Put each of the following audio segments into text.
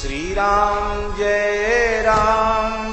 श्री राम जय जय राम।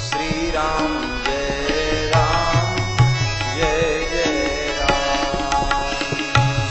श्री राम जय जय राम।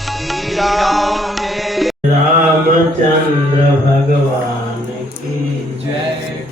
श्री राम जय रामचंद्र भगवान की जय।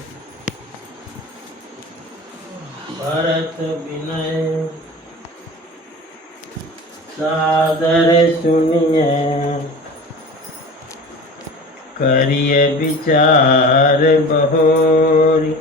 भरत विनय सादर सुनिए, करिए विचार बहोरी।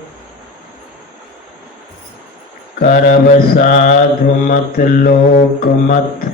करब साधु मत लोक मत,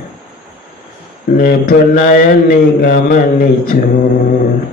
निपनय निगम निचोर।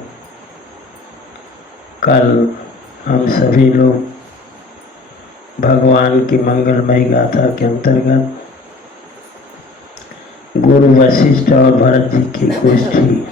कल हम सभी लोग भगवान की मंगलमयी गाथा के अंतर्गत गुरु वशिष्ठ और भरत जी की गोष्ठी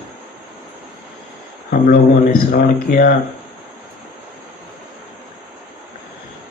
हम लोगों ने श्रवण किया।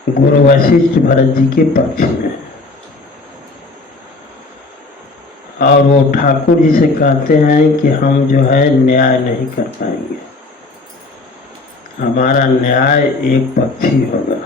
गुरु वशिष्ठ भरत जी के पक्ष में, और वो ठाकुर जी से कहते हैं कि हम जो है न्याय नहीं कर पाएंगे, हमारा न्याय एक पक्षी होगा,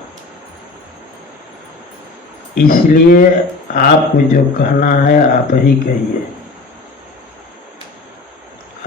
इसलिए आपको जो कहना है आप ही कहिए।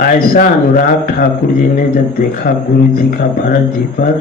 ऐसा अनुराग ठाकुर जी ने जब देखा गुरु जी का भरत जी पर,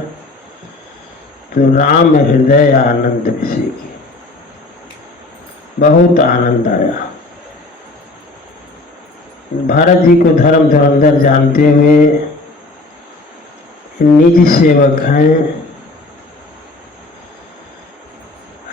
तो राम हृदय आनंद विषय की बहुत आनंद आया। भरत जी को धर्म धुरंधर जानते हुए निजी सेवक हैं,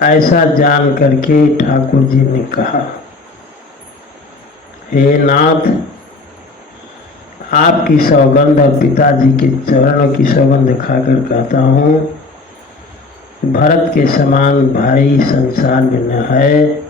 ऐसा जान करके ठाकुर जी ने कहा, हे नाथ, आपकी सौगंध और पिताजी के चरणों की सौगंध खाकर कहता हूँ, भरत के समान भाई संसार में न है,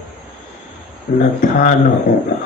न था, न होगा।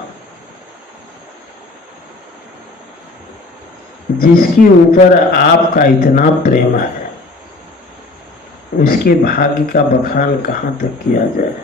जिसके ऊपर आपका इतना प्रेम है, उसके भाग्य का बखान कहाँ तक किया जाए।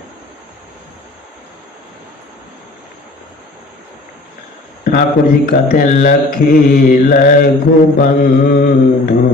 ठाकुर जी कहते हैं, लखी लघु बंधु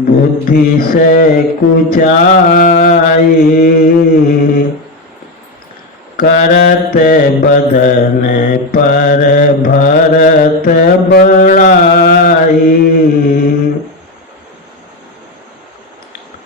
बुद्धि से कुचाई, करत बदन पर भरत बड़ाई।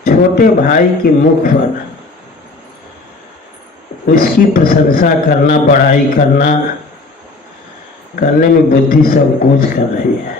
छोटे भाई के मुख पर उसकी प्रशंसा करना, बड़ाई करने में बुद्धि संकोच कर रही है।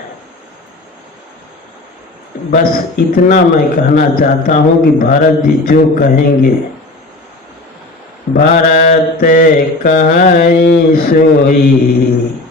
बस इतना मैं कहना चाहता हूँ कि भरत जी जो कहेंगे, भरत कहीं सोई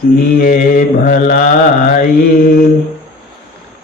किए भलाई,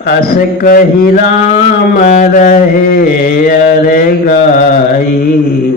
अस कही राम रहे अरे गाई।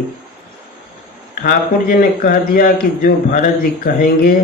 ठाकुर जी ने कह दिया कि जो भरत जी कहेंगे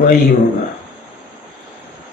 वही होगा,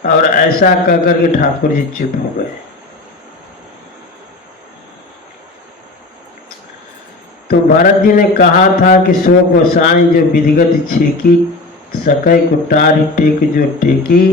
और ऐसा कहकर के ठाकुर जी चुप हो गए। तो भरत जी ने कहा था कि सो गोसाई जो विधिगत छेकी, सकै को टारी टेक जो टेकी।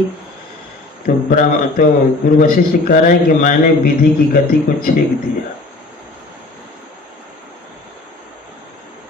तो गुरु वशिष्ठ कह रहे हैं कि मैंने विधि की गति को छेक दिया।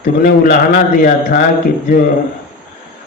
तुमने उलाहना दिया था कि जो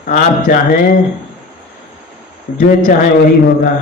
आप चाहें, जो चाहें वही होगा।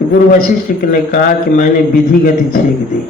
गुरु वशिष्ठ ने कहा कि मैंने विधि गति छेक दी।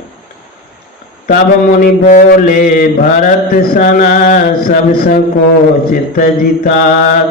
तब मुनि बोले, भरत सना सब संकोच तजितात।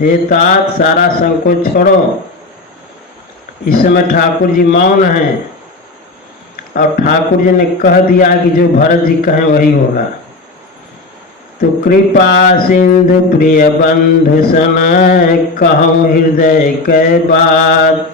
हे तात, सारा संकोच छोड़ो। इस समय ठाकुर जी मौन हैं, और ठाकुर जी ने कह दिया कि जो भरत जी कहें वही होगा। तो कृपा सिंधु प्रिय बंधु सन, कहूँ हृदय कै बात।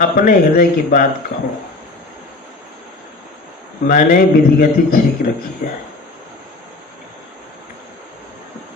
अपने हृदय की बात कहो, मैंने विधिगति छीक रखी है।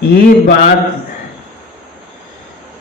ये बात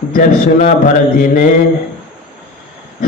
जब सुना भरत जी ने,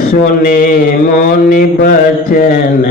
सुने मोनि बचन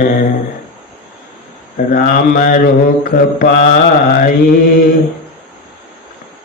राम रोख पाई,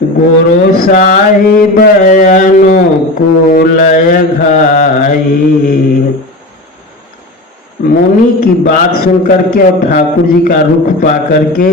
गुरु साहिब अनुकूल घाई। मुनि की बात सुन करके और ठाकुर जी का रुख पा करके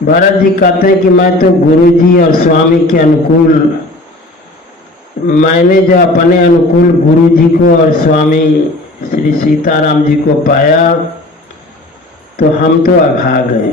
भरत जी कहते हैं कि मैं तो गुरु जी और स्वामी के अनुकूल, मैंने जो अपने अनुकूल गुरु जी को और स्वामी श्री सीताराम जी को पाया तो हम तो अघा गए।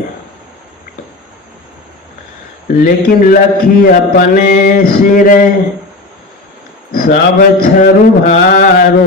लेकिन लखी अपने सिरे सब छरु भारो,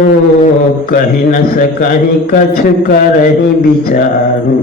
कहीं न सकहीं कछु करहि विचारू।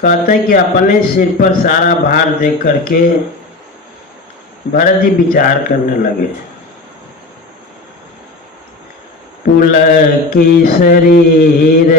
कहते हैं कि अपने सिर पर सारा भार देख करके भरत जी विचार करने लगे। पुलकी शरीर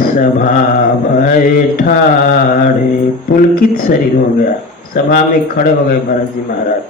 सभा भय ठाढ़े। पुलकित शरीर हो गया, सभा में खड़े हो गए भरत जी महाराज।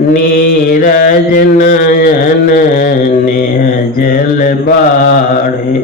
नीरज नयन नेह जल बाढ़े।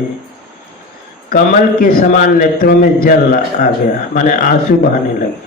कमल के समान नेत्रों में जल आ गया, माने आंसू बहने लगे।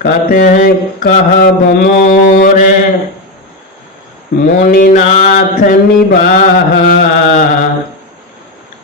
कहते हैं कहब मोरे मुनिनाथ निबाहा,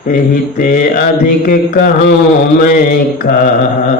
यही ते अधिक कहूँ मैं कहा।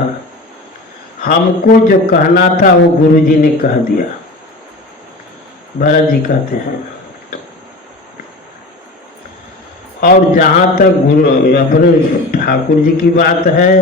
हमको जो कहना था वो गुरु जी ने कह दिया। भरत जी कहते हैं और जहाँ तक गुरु अपने ठाकुर जी की बात है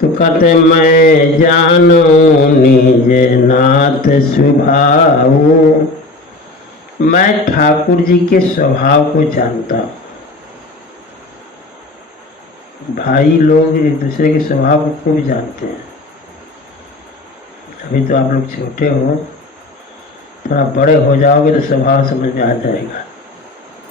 तो कहते मैं जानो निज नाथ स्वभाव। मैं ठाकुर जी के स्वभाव को जानता हूँ। भाई लोग एक दूसरे के स्वभाव को खूब जानते हैं। अभी तो आप लोग छोटे हो, थोड़ा बड़े हो जाओगे तो स्वभाव समझ में आ जाएगा।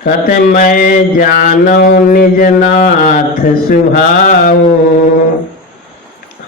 कहते मैं जानो निज नाथ स्वभाव,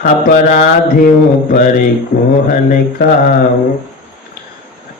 अपराधियों पर कोहन काओ।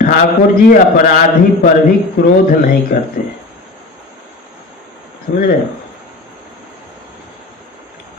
ठाकुर जी अपराधी पर भी क्रोध नहीं करते, समझ रहे हो?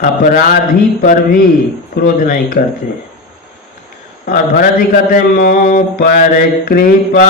अपराधी पर भी क्रोध नहीं करते। और भरत जी कहते मोह पर कृपा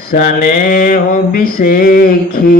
स्नेह विषेखी,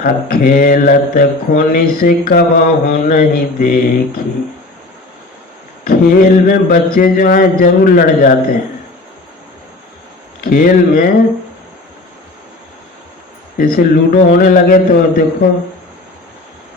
अखेलत खूनी से कबहू नहीं देखी। खेल में बच्चे जो हैं जरूर लड़ जाते हैं। खेल में जैसे लूडो होने लगे तो देखो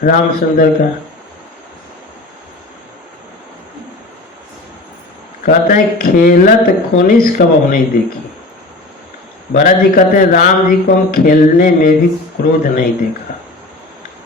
रामचंद्र का कहते हैं खेलत खोनिस कबहू नहीं देखी। भरत जी कहते हैं राम जी को हम खेलने में भी क्रोध नहीं देखा,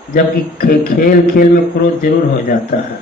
जबकि खेल खेल में क्रोध जरूर हो जाता है।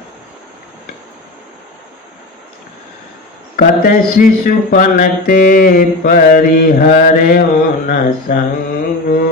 कहते शिशुपन ते परिहरे न संगु,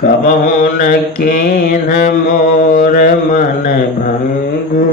कबहू न केन मोर मन भंगु।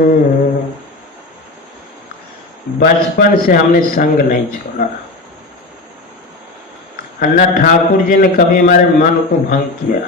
बचपन से हमने संग नहीं छोड़ा, अन्ना ठाकुर जी ने कभी हमारे मन को भंग किया।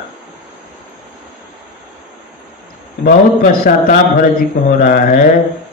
बहुत पश्चाताप भरत जी को हो रहा है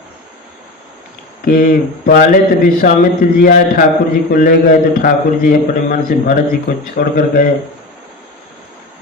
कि पहले तो विश्वामित्र जी आए, ठाकुर जी को ले गए, तो ठाकुर जी अपने मन से भरत जी को छोड़कर गए।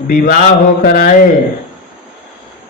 विवाह होकर आए,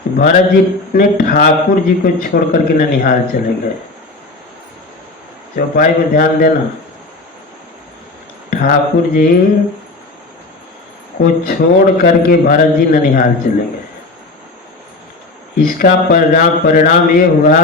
भरत जी ने ठाकुर जी को छोड़कर के ननिहाल चले गए। चौपाई पर ध्यान देना, ठाकुर जी को छोड़ करके भरत जी ननिहाल चले गए। इसका परिणाम ये हुआ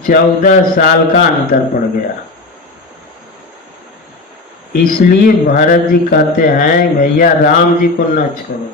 14 साल का अंतर पड़ गया। इसलिए भरत जी कहते हैं भैया राम जी को न छोड़ो,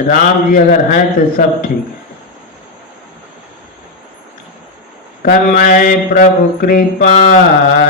राम जी अगर हैं तो सब ठीक है। कमै प्रभु कृपा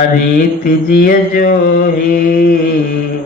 रीति जिय जो ही।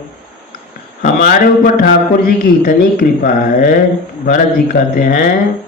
हमारे ऊपर ठाकुर जी की इतनी कृपा है, भरत जी कहते हैं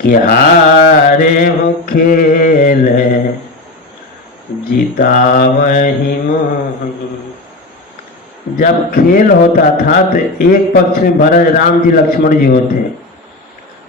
कि हारे हूँ खेल जीता वही मोही। जब खेल होता था तो एक पक्ष में भरत राम जी लक्ष्मण जी होते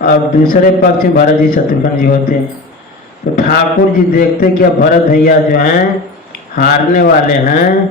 और दूसरे पक्ष में भरत जी शत्रुघ्न जी होते। तो ठाकुर जी देखते कि अब भरत भैया जो हैं हारने वाले हैं,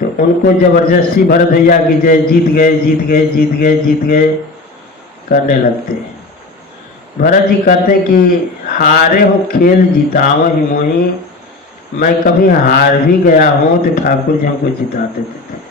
तो उनको जबरदस्ती भरत भैया की जय जीत गए जीत गए जीत गए जीत गए करने लगते। भरत जी कहते कि हारे हो खेल जिताओ ही मोही, मैं कभी हार भी गया हूँ तो ठाकुर जी हमको जिता देते थे।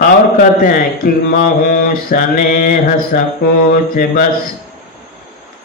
और कहते हैं कि महू स्नेह सकोच बस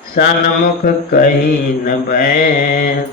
सन्मुख कही न बैन।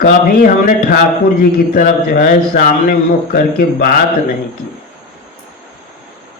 कभी हमने ठाकुर जी की तरफ जो है सामने मुख करके बात नहीं की,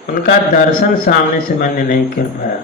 उनका दर्शन सामने से मैंने नहीं कर पाया।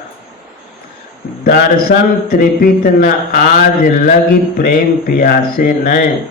दर्शन त्रिपित न आज लगी प्रेम प्यासे नैन।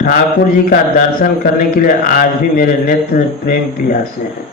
ठाकुर जी का दर्शन करने के लिए आज भी मेरे नेत्र प्रेम प्यासे हैं।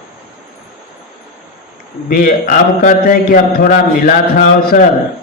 अब कहते हैं कि अब थोड़ा मिला था अवसर,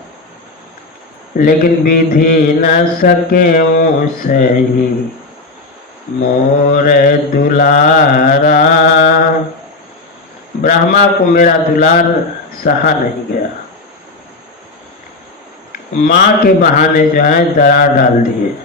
लेकिन विधि न सके सही मोर दुलारा। ब्रह्मा को मेरा दुलार सहा नहीं गया, माँ के बहाने जो है दरार डाल दिए।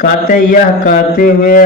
कहते यह कहते हुए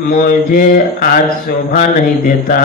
मुझे आज शोभा नहीं देता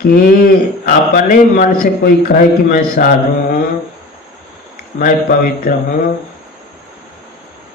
कि अपने मन से कोई कहे कि मैं साधु हूँ, मैं पवित्र हूँ।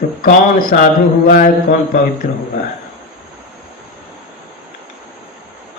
तो कौन साधु हुआ है, कौन पवित्र हुआ है?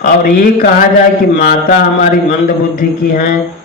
और ये कहा जाए कि माता हमारी मंद बुद्धि की हैं,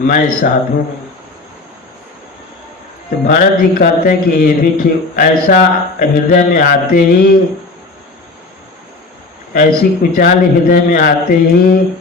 मैं साधु हूँ। तो भरत जी कहते हैं कि ये भी ठीक। ऐसा हृदय में आते ही, ऐसी कुचाल हृदय में आते ही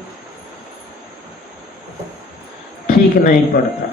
ठीक नहीं पड़ता।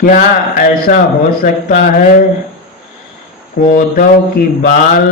क्या ऐसा हो सकता है कोदो की बाल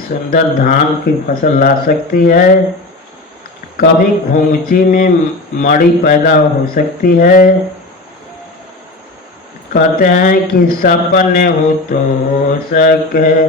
सुंदर धान की फसल ला सकती है? कभी घुंघची में मड़ी पैदा हो सकती है? कहते हैं कि सपने हो तो सके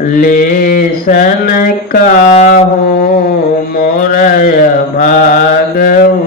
लेसन का हो मोरय भाग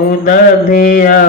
उदधिया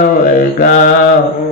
गाहो।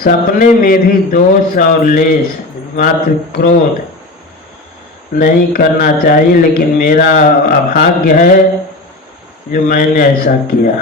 सपने में भी दोष और लेस मात्र क्रोध नहीं करना चाहिए, लेकिन मेरा अभाग्य है जो मैंने ऐसा किया।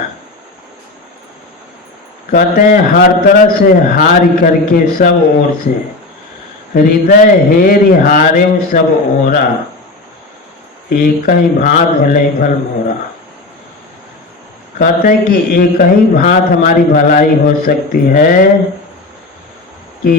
कहते हैं हर तरह से हार करके सब ओर से हृदय हेरि हारे सब ओरा, एक ही भांत भले भल मोरा। कहते हैं कि एक ही भांत हमारी भलाई हो सकती है कि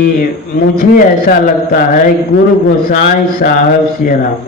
मुझे ऐसा लगता है गुरु गोसाई साहब श्री राम,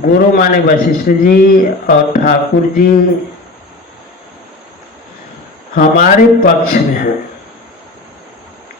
गुरु माने वशिष्ठ जी और ठाकुर जी हमारे पक्ष में हैं,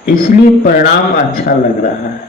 इसलिए परिणाम अच्छा लग रहा है।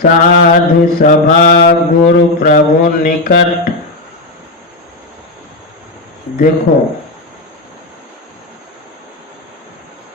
साधु सभा गुरु प्रभु निकट। देखो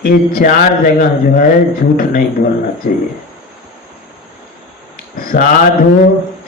ये चार जगह जो है झूठ नहीं बोलना चाहिए। साधु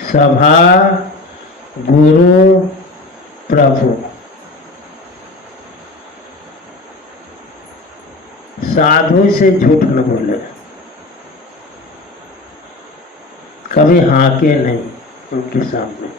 सभा गुरु प्रभु। साधु से झूठ न बोले, कभी हाके नहीं उनके सामने।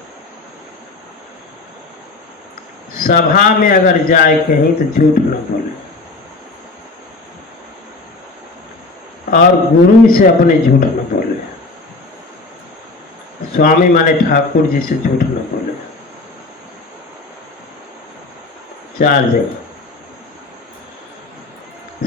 सभा में अगर जाए कहीं तो झूठ न बोले, और गुरु से अपने झूठ न बोले। स्वामी माने ठाकुर जी से झूठ न बोले। चार जगह।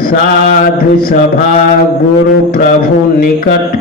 साधु सभा गुरु प्रभु निकट,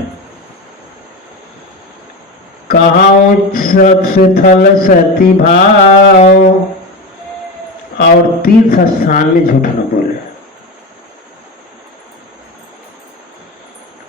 कहां सत्स्थल सती भाव। और तीर्थ स्थान में झूठ न बोले।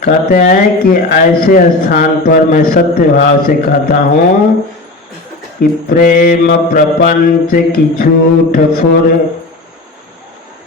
कहते हैं कि ऐसे स्थान पर मैं सत्य भाव से कहता हूँ कि प्रेम प्रपंच की झूठ फुर,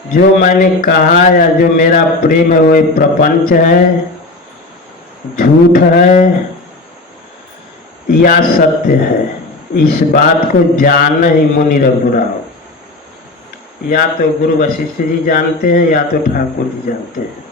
जो मैंने कहा या जो मेरा प्रेम है वही प्रपंच है, झूठ है या सत्य है। इस बात को जानना ही मुनि रघुराव। या तो गुरु वशिष्ठ जी जानते हैं या तो ठाकुर जी जानते हैं।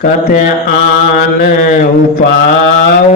कहते हैं आन उपाओ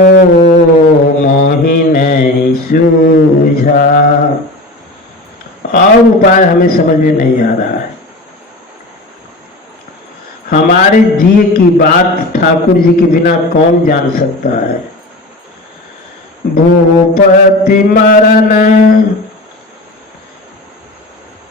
मोहि नहीं सूझा। और उपाय हमें समझ में नहीं आ रहा है। हमारे जी की बात ठाकुर जी के बिना कौन जान सकता है। भूपति मरण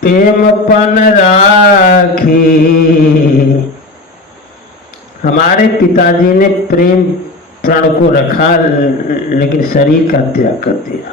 प्रेमपन राखी। हमारे पिताजी ने प्रेम प्राण को रखा लेकिन शरीर का त्याग कर दिया।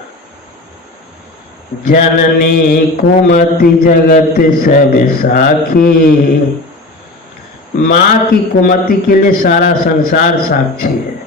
जननी कुमति जगत सब साखी। माँ की कुमति के लिए सारा संसार साक्षी है।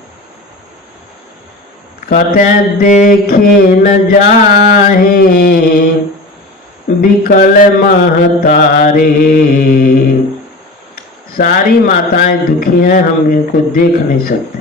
कहते हैं देखी न जाहे विकल महतारे। सारी माताएं दुखी हैं, हम इनको देख नहीं सकते।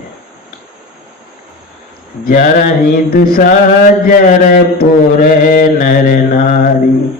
जरहि दुसहजर पुरे नर नारी।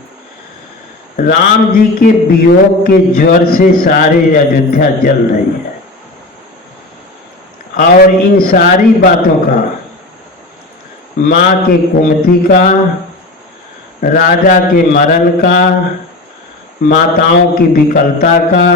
राम जी के वियोग के ज्वर से सारी अयोध्या जल रही है। और इन सारी बातों का, माँ के कुमति का, राजा के मरण का, माताओं की विकलता का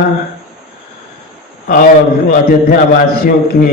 और अयोध्या वासियों के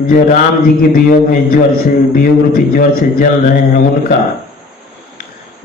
जो राम जी के वियोग में ज्वर से, वियोग रूपी ज्वर से जल रहे हैं उनका।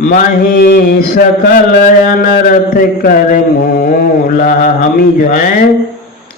मही सकल अनर्थ कर मूला। हम ही जो हैं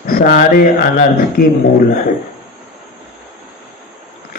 सारे अनर्थ के मूल हैं।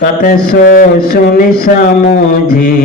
कहते सो सुनि समझी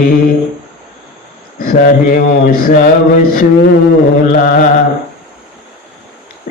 सह्यो सब सूला।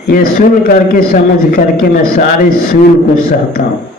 ये सुन करके समझ करके मैं सारे सूल को सहता हूँ।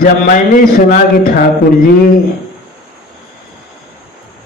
जब मैंने सुना कि ठाकुर जी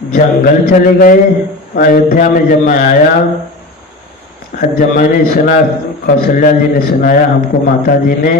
जंगल चले गए, अयोध्या में जब मैं आया, आज जब मैंने सुना, कौशल्या जी ने सुनाया हमको, माता जी ने,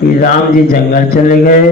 कि राम जी जंगल चले गए,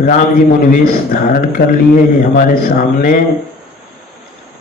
राम जी मुनिवेश धारण कर लिए हमारे सामने,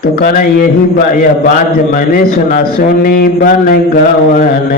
तो कहना यह बात जब मैंने सुना। सुनी बन गवन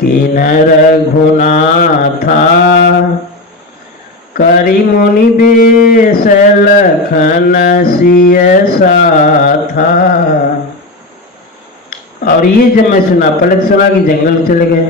कीन रघुनाथा। करी मुनि बेश लखन सिय साथा। और ये जब मैं सुना, पहले तो सुना कि जंगल चले गए,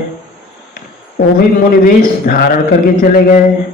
वो भी मुनिवेश धारण करके चले गए।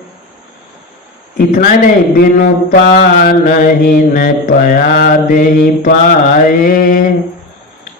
इतना ही नहीं, बिनु नहीं न पया दे पाए।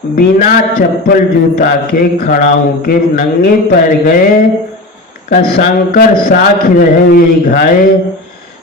बिना चप्पल जूता के खड़ाऊ के नंगे पैर गए। का शंकर साक्षी रहे यही घाये।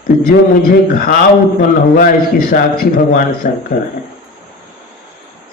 तो जो मुझे घाव उत्पन्न हुआ इसकी साक्षी भगवान शंकर है।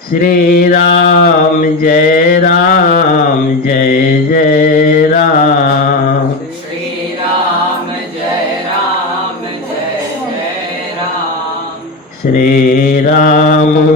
श्री राम जय राम जय जय राम। श्री राम जय राम जय जय राम। श्री राम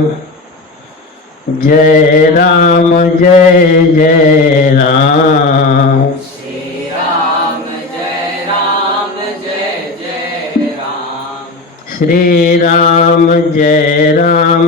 जय राम जय जय राम। श्री राम जय राम जय जय राम। श्री राम जय राम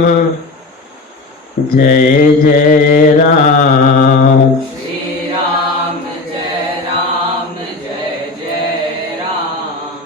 जय जय राम। श्री राम जय राम जय जय राम।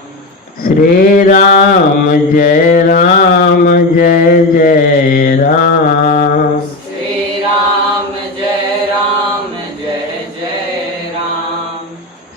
श्री राम जय राम जय जय राम। श्री राम जय राम जय जय राम।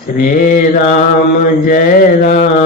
श्री राम जय राम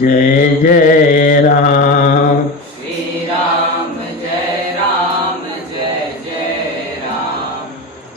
जय जय राम। श्री राम जय राम जय जय राम।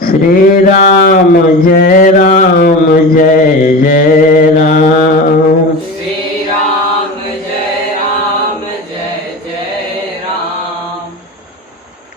श्री राम जय राम जय जय राम। श्री राम जय राम जय जय राम।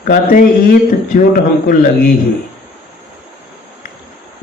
कहते ये तो चोट हमको लगी ही,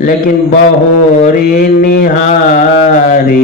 लेकिन बहोरी निहारे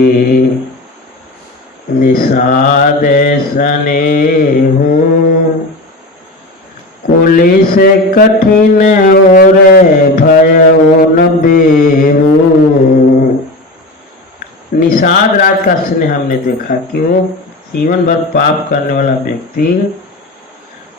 निषाद स्नेहु, कुली से कठिन और भय न बेहू। निषाद राज का स्नेह हमने देखा कि वो जीवन भर पाप करने वाला व्यक्ति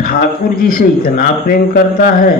ठाकुर जी से इतना प्रेम करता है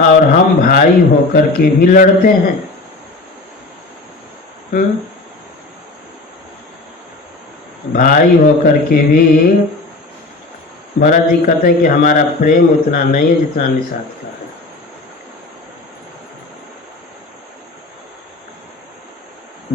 और हम भाई होकर के भी लड़ते हैं। भाई होकर के भी भरत जी कहते हैं कि हमारा प्रेम उतना नहीं है जितना निषाद का है।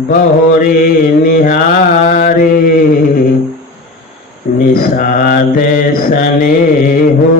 बहोरे निहारे निषाद स्नेहु,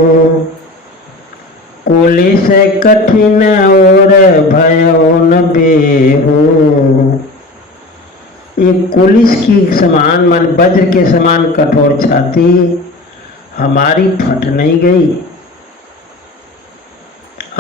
कुली से कठिन और भयो न बेहू। ये कुलिस की समान मन वज्र के समान कठोर छाती हमारी फट नहीं गई।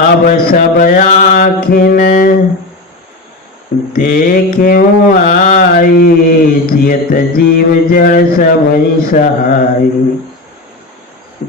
अब सब आखिन देखूं आई, जियत जीव जड़ सब सहाय।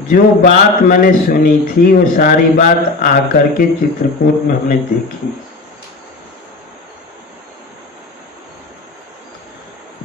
जो बात मैंने सुनी थी वो सारी बात आकर के चित्रकूट में हमने देखी।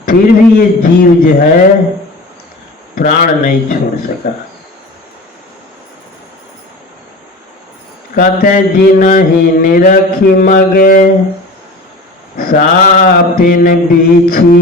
फिर भी ये जीव जो है प्राण नहीं छोड़ सका। कहते जी नहीं निरखी मगे सापिन बीछी,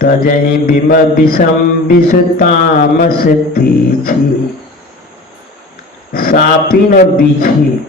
तजहि बिम विषम विषतामस तीछी। सापिन और बीछी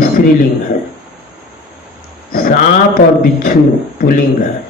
स्त्रीलिंग है, सांप और बिच्छू पुल्लिंग है।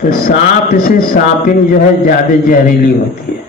तो सांप से सापिन जो है ज्यादा जहरीली होती है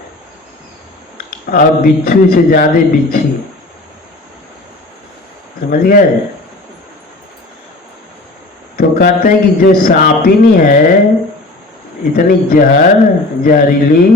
और बिच्छू से ज्यादा बिच्छी। समझ गए? तो कहते हैं कि जो सांपिनी है इतनी जहरीली,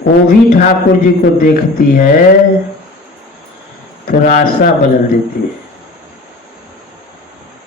वो भी ठाकुर जी को देखती है तो रास्ता बदल देती है।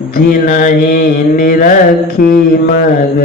जी नहीं निरखी मग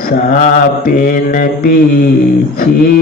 सापिन बीछी,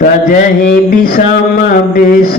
तजहि विषम विष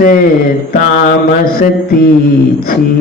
तामस तीछी।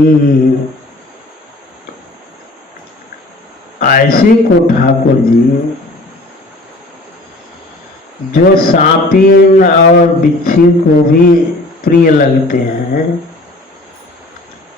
ऐसे को ठाकुर जी जो सांपिन और बिच्छू को भी प्रिय लगते हैं,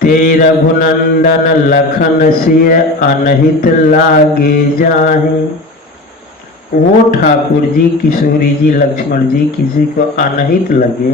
ते रघुनंदन लखन सिय अनहित लागे जाहि। वो ठाकुर जी, किशोरी जी, लक्ष्मण जी किसी को अनहित लगे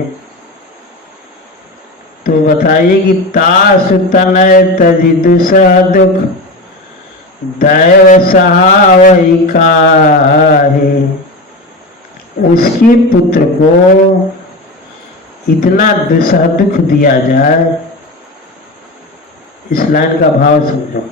तो बताइए कि तासु तनय तजि दुसह दुख, दैव सहावई काहे। उसके पुत्र को इतना दुसह दुख दिया जाए, इस लाइन का भाव समझो।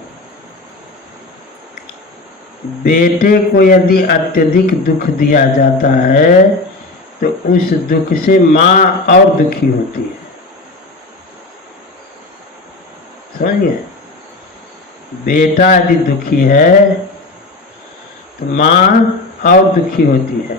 बेटे को यदि अत्यधिक दुख दिया जाता है तो उस दुख से माँ और दुखी होती है। समझिए? बेटा यदि दुखी है तो माँ और दुखी होती है।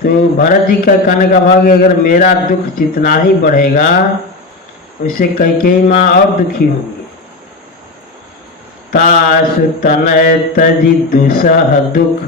तो भरत जी का कहने का भाव, अगर मेरा दुख जितना ही बढ़ेगा उससे कैकेयी माँ और दुखी होंगी। तासु तनय तजि दुसह दुख,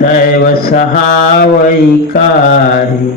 दैव सहावई काहे।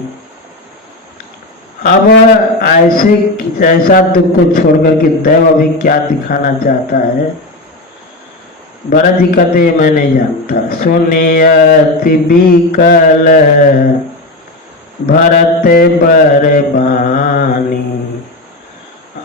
अब ऐसा दुख को छोड़कर के दैव अभी क्या दिखाना चाहता है? भरत जी कहते मैं नहीं जानता। सुनियति बिकल भरत बरबानी,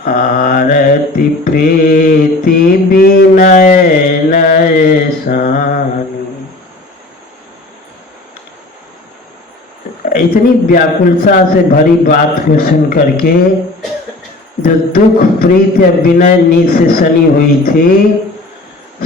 आरती प्रीति विनय नय सानी। इतनी व्याकुलता से भरी बात को सुन करके जो दुख प्रीति और विनय नींद से सनी हुई थी,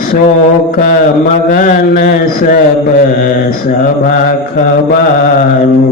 शोक मगन सब सभा खबारू।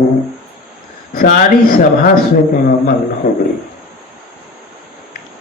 सारी सभा शोक में मग्न हो गई।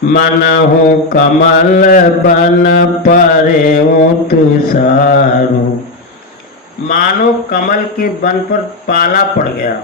मनहु कमल बन परे तुषारो, मानो कमल के बन पर पाला पड़ गया।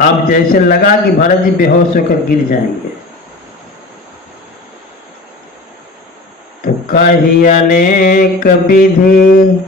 अब जैसे लगा कि भरत जी बेहोश होकर गिर जाएंगे, तो कही अनेक विधि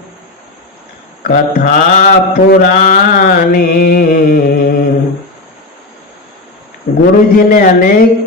कथा पुरानी, गुरु जी ने अनेक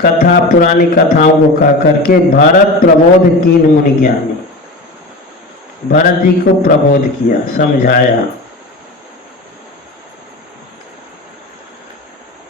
कथा पुरानी कथाओं को कह करके भरत प्रबोध कीन मुनि ज्ञानी, भरत जी को प्रबोध किया, समझाया।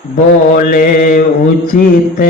बोले उचित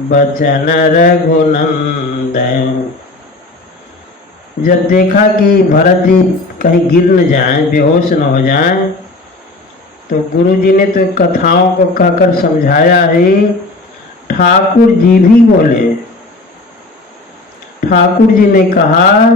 बचन रघुनंदन, जब देखा कि भरत जी कहीं गिर न जाएं, बेहोश न हो जाएं, तो गुरु जी ने तो कथाओं को कहकर समझाया ही। ठाकुर जी भी बोले, ठाकुर जी ने कहा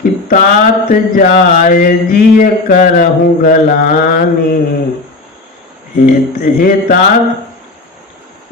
कि तात जाय जिय करहूं गलानी, हे तात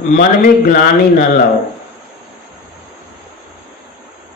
मन में ग्लानि न लाओ।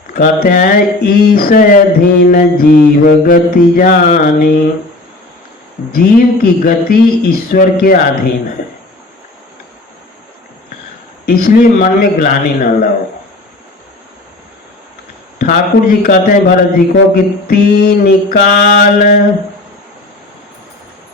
कहते हैं ईश अधीन जीव गति जानी, जीव की गति ईश्वर के अधीन है, इसलिए मन में ग्लानि न लाओ। ठाकुर जी कहते हैं भरत जी को कि तीन काल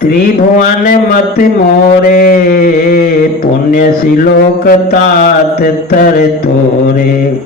त्रिभुवन मत मोरे, पुण्य सिलोक तात तर तोरे।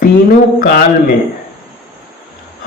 तीनों काल में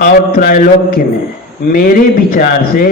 और त्रैलोक्य में मेरे विचार से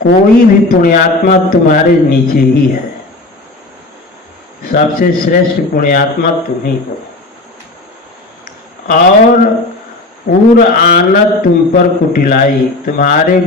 कोई भी पुण्यात्मा तुम्हारे नीचे ही है, सबसे श्रेष्ठ पुण्यात्मा तुम ही हो। और उर आनत तुम पर कुटिलाई, तुम्हारे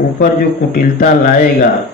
ऊपर जो कुटिलता लाएगा,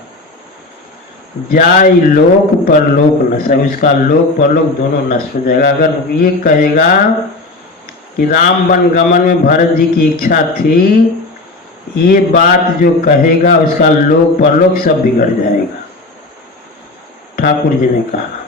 जाय लोक पर लोक नष्ट, इसका लोक पर लोक दोनों नष्ट हो जाएगा। अगर ये कहेगा कि राम वन गमन में भरत जी की इच्छा थी, ये बात जो कहेगा उसका लोक पर लोक सब बिगड़ जाएगा, ठाकुर जी ने कहा।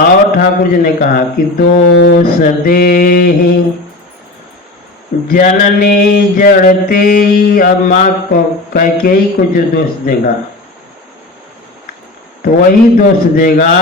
और ठाकुर जी ने कहा कि दोष देहि जननी जड़ते, अब माँ को कैकेयी को जो दोष देगा तो वही दोष देगा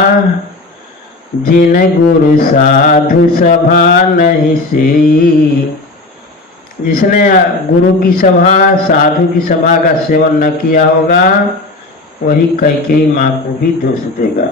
जिन गुरु साधु सभा नहीं से, जिसने गुरु की सभा साधु की सभा का सेवन न किया होगा, वही कैकेयी माँ को भी दोष देगा।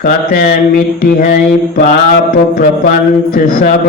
कहते हैं मिट्टी है पाप प्रपंच सब,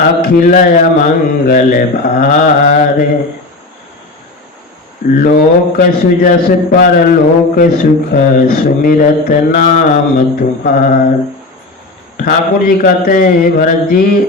अखिल मंगल भार, लोक सुजस पर लोक सुख, सुमिरत नाम तुम्हार। ठाकुर जी कहते हैं हे भरत जी,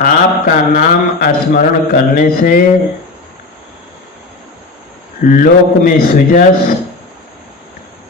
आपका नाम स्मरण करने से लोक में सुजस,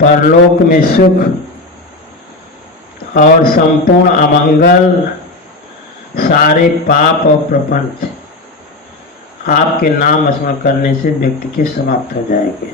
परलोक में सुख और संपूर्ण अमंगल, सारे पाप और प्रपंच आपके नाम स्मरण करने से व्यक्ति के समाप्त हो जाएंगे।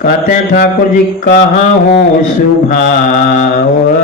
कहते हैं ठाकुर जी, कहाँ हो सुभाव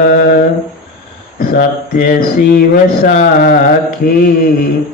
सत्य शिव साखी,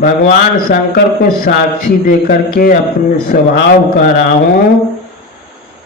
भगवान शंकर को साक्षी देकर के अपने स्वभाव कह रहा हूँ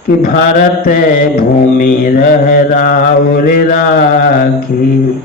कि भरत भूमि रह राउर राखी,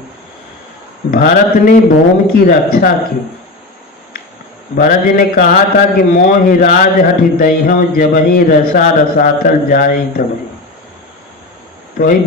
भरत ने भूमि की रक्षा की। भरत जी ने कहा था कि मोहि राज हठि दईहं, जबहि रसा रसातल जाई तबहि। तो ही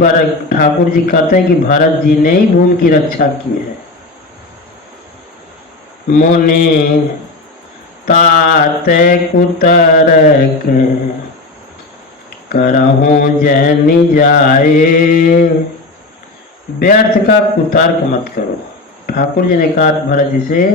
ठाकुर जी कहते हैं कि भरत जी ने ही भूमि की रक्षा की है। मुनि ताते कुतरक करहूं जैनि जाए, व्यर्थ का कुतर्क मत करो। ठाकुर जी ने कहा भरत जी से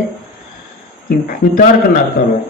कि कुतर्क न करो,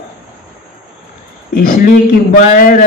इसलिए कि बैर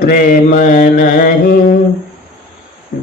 प्रेम नहीं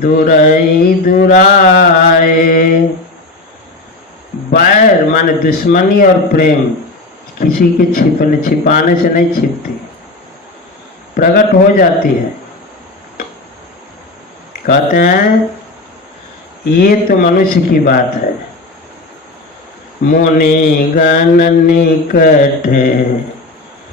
दुरई दुराए। बैर माने दुश्मनी और प्रेम किसी के छिपाने से नहीं छिपती, प्रकट हो जाती है। कहते हैं ये तो मनुष्य की बात है। मुनि गण निकट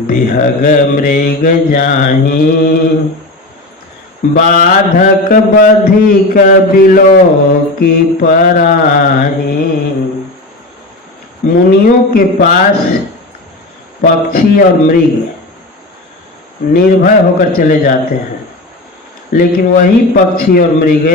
बिहग मृग जाहि, बाधक बधिक बिलो की पराही। मुनियों के पास पक्षी और मृग निर्भय होकर चले जाते हैं, लेकिन वही पक्षी और मृग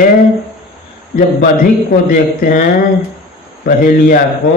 जब बधिक को देखते हैं, पहेलिया को,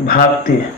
भागते हैं।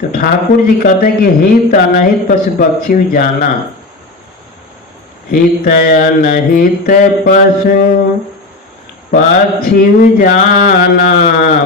तो ठाकुर जी कहते हैं कि हित अनहित पशु पक्षी जाना। हित अनहित पशु पक्षी जाना,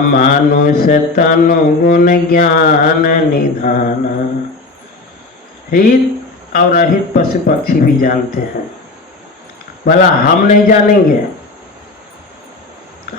मानुष तनु गुण ज्ञान निधाना। हित और अहित पशु पक्षी भी जानते हैं, भला हम नहीं जानेंगे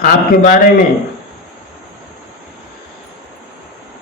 आपके बारे में?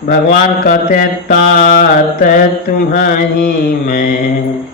भगवान कहते हैं तात तुम्हारी मैं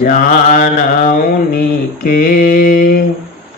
जानऊनी के।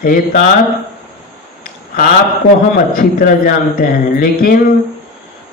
हे तात, आपको हम अच्छी तरह जानते हैं, लेकिन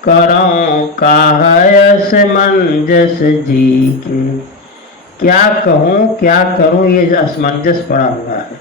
करो काहयस मंजस जी के। क्या कहूँ क्या करूँ, ये असमंजस पड़ा हुआ है।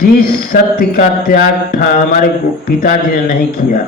जिस सत्य का त्याग था हमारे पिताजी ने नहीं किया।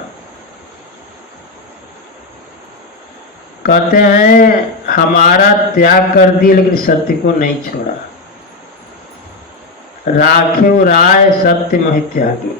कहते हैं हमारा त्याग कर दिए, लेकिन सत्य को नहीं छोड़ा। राखेव राय सत्य मोहि त्यागी,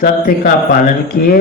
सत्य का पालन किए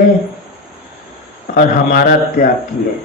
और हमारा त्याग किए।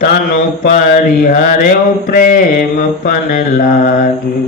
तनु परिहरेउ प्रेम पन लागी,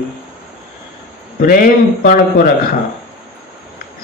प्रेम पण को रखा,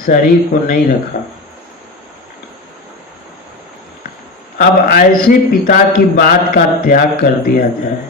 शरीर को नहीं रखा। अब ऐसे पिता की बात का त्याग कर दिया जाए।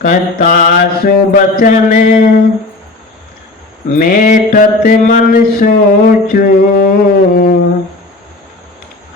कहतासु बचन मेटत मन सोचो,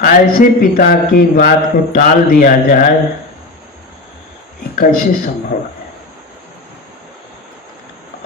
ऐसे पिता की बात को टाल दिया जाए, ये कैसे संभव है?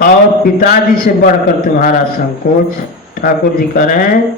और पिताजी से बढ़कर तुम्हारा संकोच, ठाकुर जी कह रहे हैं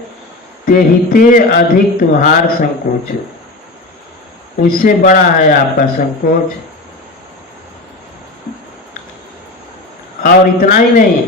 ते ही ते अधिक तुम्हार संकोच, उससे बड़ा है आपका संकोच। और इतना ही नहीं,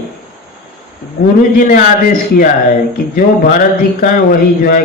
गुरु जी ने आदेश किया है कि जो भरत जी कहें वही जो है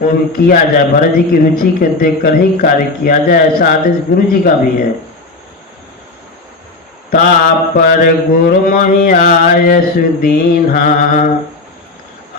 वो किया जाए, भरत जी की रुचि के देखकर ही कार्य किया जाए, ऐसा आदेश गुरु जी का भी है। तापर गुरु मोहि आय सुदीन्हा,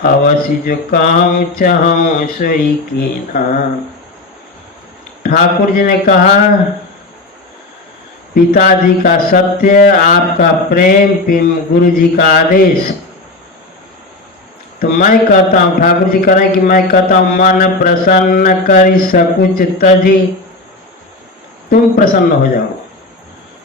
अवश्य जो कहूँ चाहूँ सोई कीन्हा। ठाकुर जी ने कहा पिताजी का सत्य, आपका प्रेम, गुरु जी का आदेश, तो मैं कहता हूँ, ठाकुर जी कह रहे हैं कि मैं कहता हूँ मन प्रसन्न करी सकुच तजी, तुम प्रसन्न हो जाओ,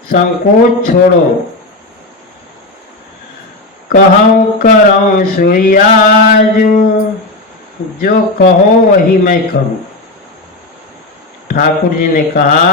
संकोच छोड़ो, कहूँ करो सोई आजू, जो कहो वही मैं करूँ। ठाकुर जी ने कहा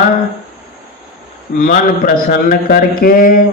मन प्रसन्न करके,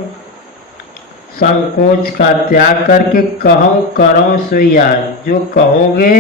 संकोच का त्याग करके, कहूँ करो सोई आज, जो कहोगे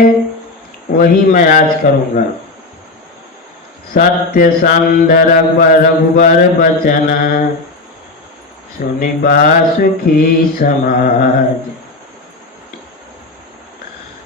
वही मैं आज करूँगा। सत्य संध रघुबर बचन, सुनि बा सुखी समाज।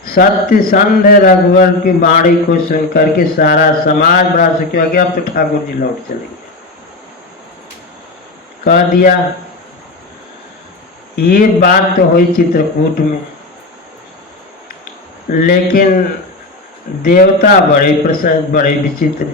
सत्य संध रघुवर की वाणी को सुन करके सारा समाज बड़ा सुखी हो गया। अब तो ठाकुर जी लौट चलेंगे, कह दिया। ये बात तो हुई चित्रकूट में, लेकिन देवता बड़े प्रसिद्ध, बड़े विचित्र।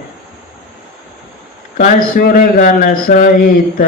कसुर गण सहित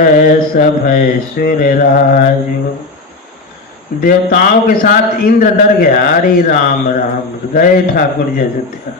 सभय सुर राजु, देवताओं के साथ इंद्र डर गया। अरे राम राम, गए ठाकुर जी अयोध्या।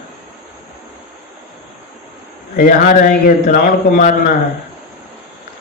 यहाँ रहेंगे तो रावण को मारना है,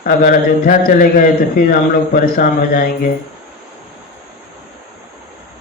अगर अयोध्या चले गए तो फिर हम लोग परेशान हो जाएंगे।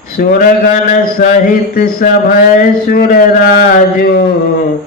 सुरगण सहित सभय सुर राजो,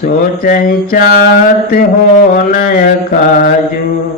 सोच ही चाहत हो नय काजू।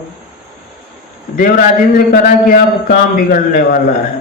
देवराज इंद्र करा कि अब काम बिगड़ने वाला है।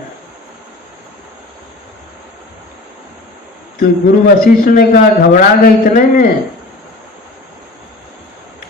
तो गुरु वशिष्ठ ने कहा, घबरा गए इतने में?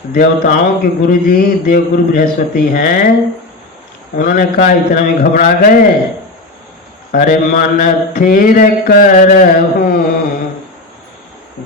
देवताओं के गुरु जी देवगुरु बृहस्पति हैं, उन्होंने कहा इतने में घबरा गए? अरे मन थिर करहूं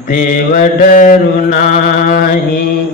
देव डरु नाही,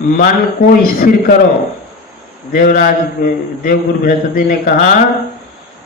मन को स्थिर करो। देवगुरु बृहस्पति ने कहा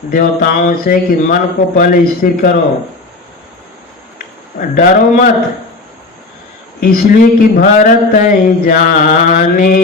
देवताओं से कि मन को पहले स्थिर करो, डरो मत, इसलिए कि भरत जाने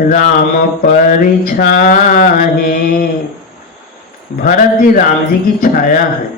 राम परिछाहे। भरत जी राम जी की छाया है,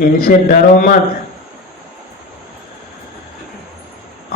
इनसे डरो मत।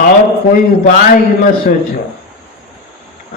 और कोई उपाय मत सोचो।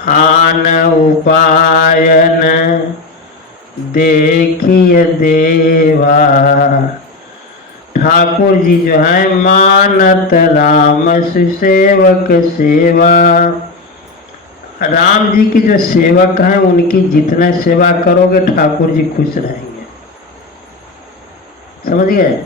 आन उपायन देखिए देवा, ठाकुर जी जो है मानत राम सेवक सेवा। राम जी के जो सेवक हैं उनकी जितना सेवा करोगे ठाकुर जी खुश रहेंगे। समझ गए?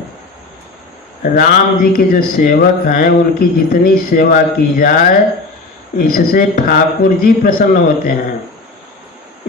राम जी के जो सेवक हैं उनकी जितनी सेवा की जाए इससे ठाकुर जी प्रसन्न होते हैं।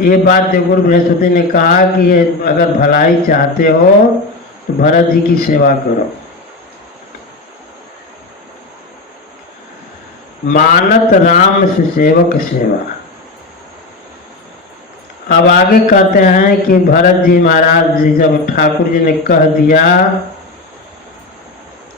ये बात देवगुरु बृहस्पति ने कहा कि ये अगर भलाई चाहते हो तो भरत जी की सेवा करो। मानत राम से सेवक सेवा। अब आगे कहते हैं कि भरत जी महाराज जी जब ठाकुर जी ने कह दिया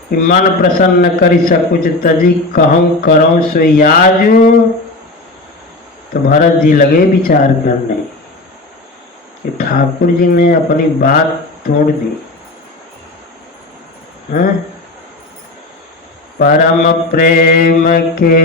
कि मन प्रसन्न करी सकुच तजी कहूँ करो सो याजू, तो भरत जी लगे विचार करने कि ठाकुर जी ने अपनी बात तोड़ दी। परम प्रेम के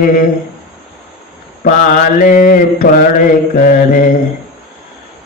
पाले पड़े करे,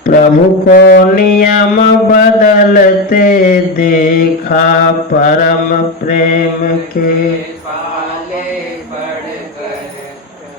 प्रभु को नियम बदलते देखा। परम प्रेम के पाले पड़ कर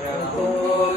प्रभु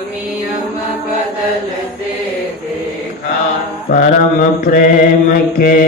नियम बदलते देखा। परम प्रेम के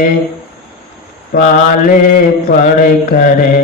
पाले पड़ करे,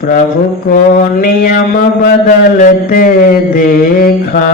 प्रभु को नियम बदलते देखा।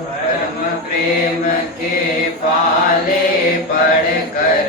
परम प्रेम के पाले पड़ कर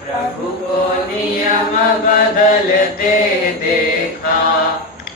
प्रभु को नियम बदलते देखा।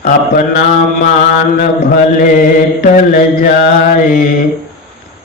अपना मान भले टल जाए,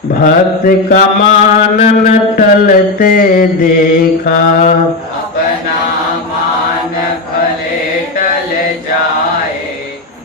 भक्त का मान न टलते देखा। अपना मान भले टल जाए,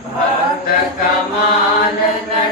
भक्त का मान न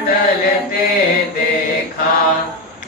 टलते देखा।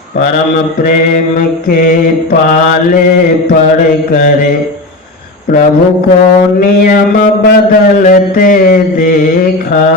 परम प्रेम के पाले पड़ करे, प्रभु को नियम बदलते देखा।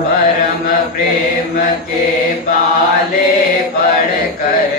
परम प्रेम के पाले पड़ कर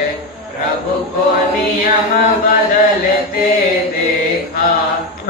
प्रभु को नियम बदलते देखा।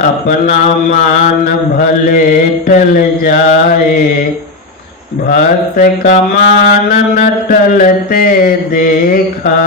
अपना मान भले टल जाए, भक्त का मान न टलते देखा।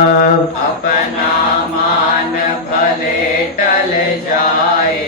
अपना मान भले टल जाए,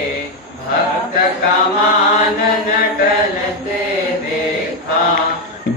भक्त का मान न टलते देखा।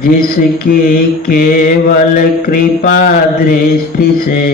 जिसकी केवल कृपा दृष्टि से,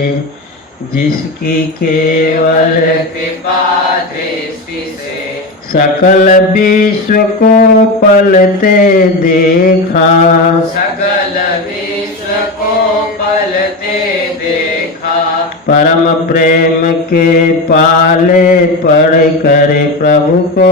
जिसकी केवल कृपा दृष्टि से सकल विश्व को पलते देखा। सकल विश्व को पलते देखा। परम प्रेम के पाले पड़ करे, प्रभु को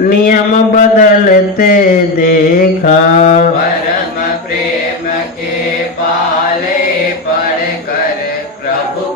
नियम बदलते देखा। परम प्रेम के पाले पड़ कर प्रभु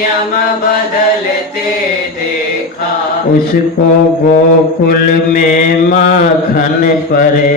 नियम बदलते देखा। उसको गोकुल में माखन परे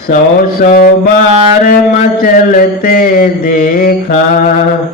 100 बार मचलते देखा।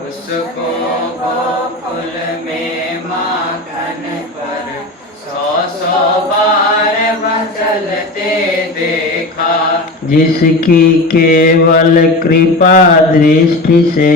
उसको गोकुल में माखन पर 100 बार मचलते देखा। जिसकी केवल कृपा दृष्टि से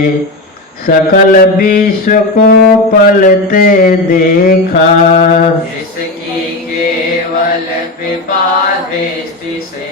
सकल विश्व को पलते देखा। जिसकी केवल कृपा दृष्टि से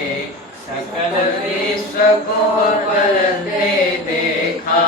सकल विश्व को पलते देखा।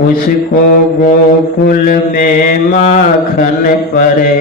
उसको गोकुल में माखन परे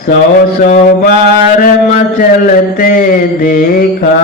100 बार मचलते देखा।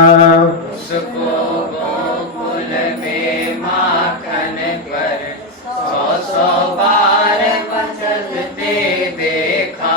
उसको गोकुल में माखन पर 100 बार मचलते देखा।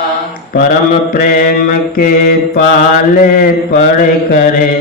परम प्रेम के पाले पड़ करे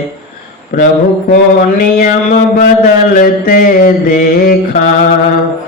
प्रभु को नियम बदलते देखा।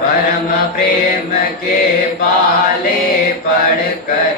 परम प्रेम के पाले पढ़कर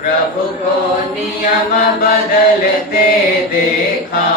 प्रभु को नियम बदलते देखा।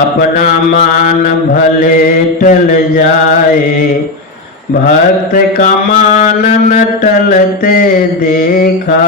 अपना मान भले टल जाए भक्त का मान न टलते देखा।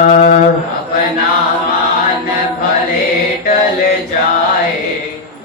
अपना मान भले टल जाए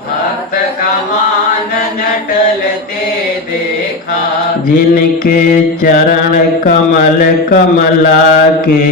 भक्त का मान न टलते देखा। जिनके चरण कमल कमला के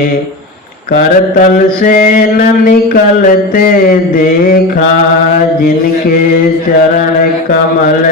करतल से न निकलते देखा। जिनके चरण कमल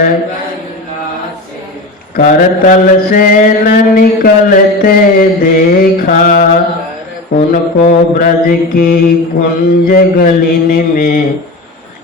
करतल से न निकलते देखा। उनको ब्रज की कुंज गलिन में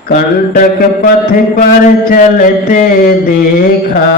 कंटक पथ पर चलते देखा।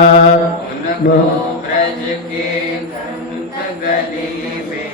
उनको ब्रज के घंट गली में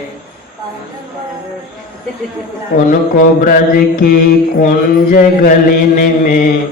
उनको ब्रज की कुंज गलिन में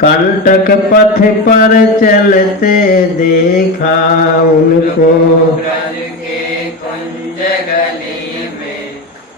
कंटक पथ पर चलते देखा। उनको ब्रज के कुंज गली में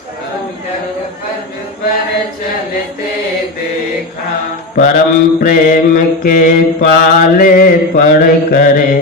कंटक पथ पर चलते देखा। परम प्रेम के पाले पड़ करे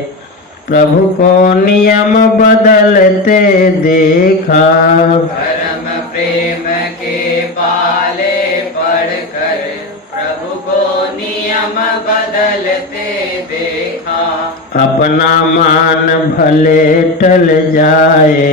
प्रभु को नियम बदलते देखा। परम प्रेम के पाले पढ़कर प्रभु को नियम बदलते देखा। अपना मान भले टल जाए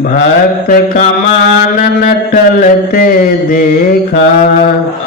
भक्त का मान न टलते देखा।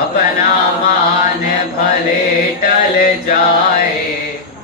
अपना मान भले टल जाए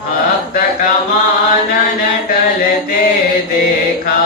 भक्त का मान न टलते देखा।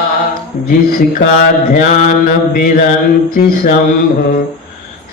जिसका ध्यान बिरंचि शंभु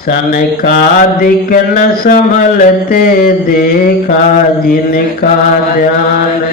सनकादिक न संभलते देखा। जिनका ध्यान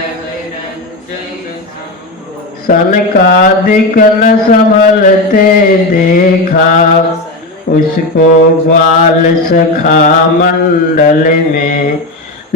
सनकादिक न संभलते देखा। उसको ग्वाल सखा मंडल में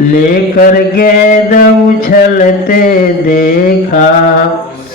लेकर गेंद उछलते देखा।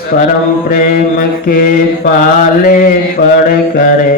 परम प्रेम के पाले पड़ करे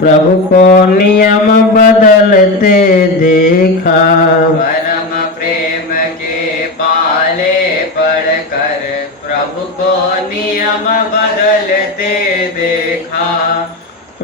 प्रभु को नियम बदलते देखा। परम प्रेम के पाले पढ़कर प्रभु को नियम बदलते देखा।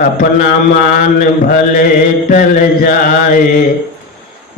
अपना मान भले टल जाए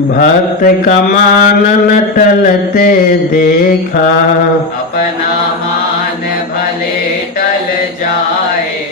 भक्त का मान न टलते देखा। अपना मान भले टल जाए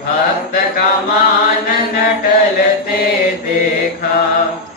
भक्त का मान न टलते देखा।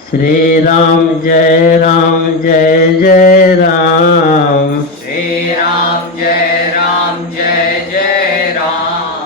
श्री राम जय राम जय जय राम। श्री राम जय राम जय जय राम।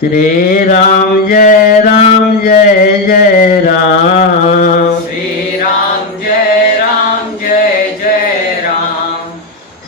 श्री राम जय राम जय जय राम। श्री राम जय राम जय जय राम।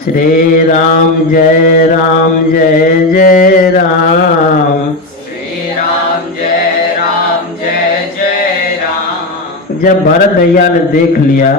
श्री राम जय राम जय जय राम। श्री राम जय राम जय जय राम। जब भरत भैया ने देख लिया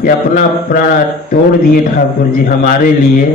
कि अपना प्राण तोड़ दिए ठाकुर जी हमारे लिए,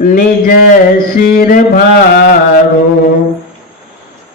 निज सिर भारो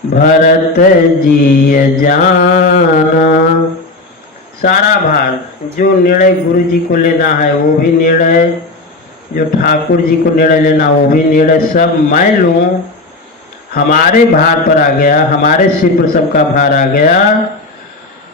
भरत जी जाना। सारा भार जो निर्णय गुरु जी को लेना है वो भी निर्णय, जो ठाकुर जी को निर्णय लेना वो भी निर्णय, सब मैं लूँ। हमारे भार पर आ गया, हमारे सिर पर सबका भार आ गया।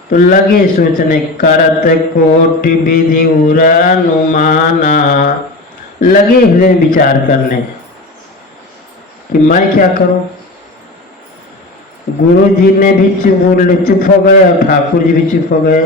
तो लगे सोचने, करत कोटि विधि उर अनुमाना, लगे हृदय विचार करने कि मैं क्या करूं। गुरु जी ने भी चुप हो गए और ठाकुर जी भी चुप हो गए।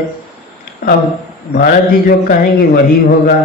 अब भरत जी जो कहेंगे वही होगा।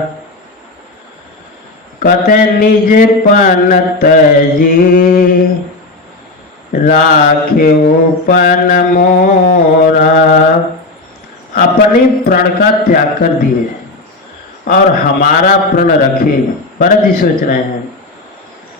कहते निज पन तजी राखे पन मोरा, अपने प्रण का त्याग कर दिए और हमारा प्रण रखे। भरत जी सोच रहे हैं,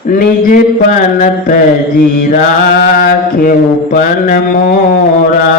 निज पन तजी राखे पन मोरा,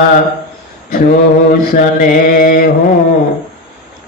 छो सने हो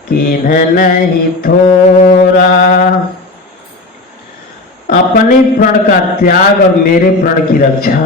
किन्ह नहीं थोरा। अपने प्रण का त्याग और मेरे प्रण की रक्षा,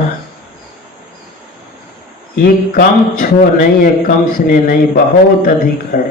ये कम छो नहीं है, कम स्नेह नहीं, बहुत अधिक है।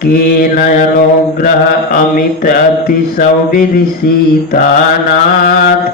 कि नयनोग्रह अमित अति सौविधि सीतानाथ,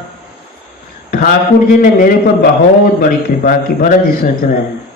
ठाकुर जी ने मेरे पर बहुत बड़ी कृपा की। भरत जी सोच रहे हैं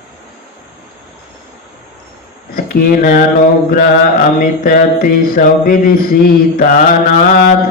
कि नयनोग्रह अमित अति सौविधि सीतानाथ,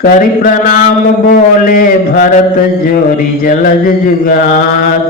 करि प्रणाम बोले भरत जोरी जलज जुगात।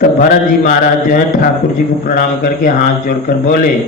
तो भरत जी महाराज जो है ठाकुर जी को प्रणाम करके हाथ जोड़कर बोले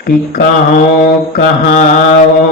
कि कहो कहाओ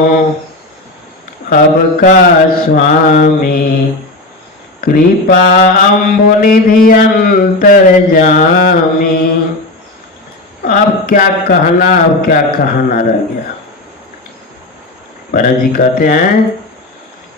अब का स्वामी, कृपा अम्बुनिधि अंतर जामी। अब क्या कहना, अब क्या कहना रह गया। भरत जी कहते हैं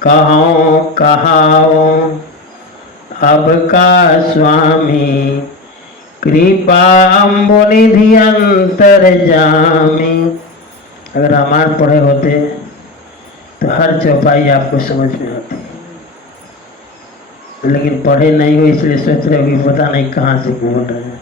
कहो कहाओ अब का स्वामी, कृपा अम्बुनिधि अंतर जामी। अगर रामायण पढ़े होते तो हर चौपाई आपको समझ में आती, लेकिन पढ़े नहीं हो इसलिए सोच रहे हो कि पता नहीं कहाँ से बोल रहे हैं।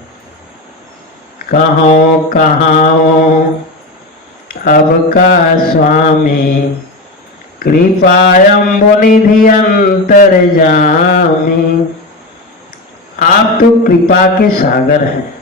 कहो कहाओ अब का स्वामी, कृपा अम्बुनिधि अंतर जामी। आप तो कृपा के सागर हैं,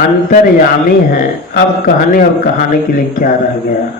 अंतर्यामी हैं। अब कहने और कहाने के लिए क्या रह गया।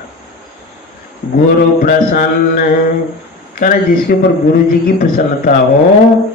गुरु प्रसन्न, करे जिसके ऊपर गुरु जी की प्रसन्नता हो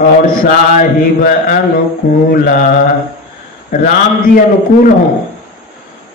और साहिब अनुकूला, राम जी अनुकूल हो,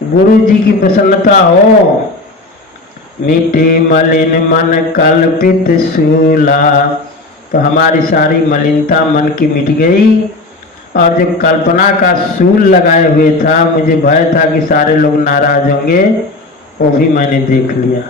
गुरु जी की प्रसन्नता हो। मिटे मलिन मन कल्पित शूला, तो हमारी सारी मलिनता मन की मिट गई। और जो कल्पना का शूल लगाए हुए था, मुझे भय था कि सारे लोग नाराज होंगे, वो भी मैंने देख लिया।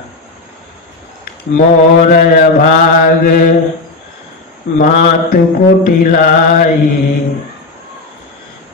मोर भाग मात कुटिलाई,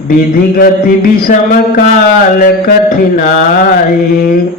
विधि गति विषम काल कठिनाई।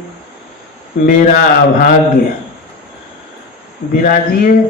मेरा अभाग्य, विराजिए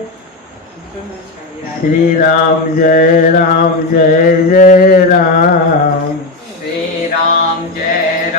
श्री राम जय राम जय जय राम, श्री राम जय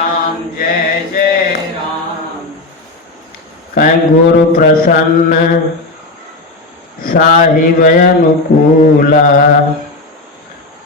जय राम। कहीं गुरु प्रसन्न साहिब अनुकूला,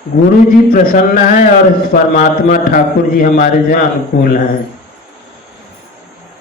गुरु जी प्रसन्न है और परमात्मा ठाकुर जी हमारे जो अनुकूल हैं।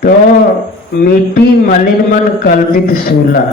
तो मिट्टी मलिन मन कल्पित शूला,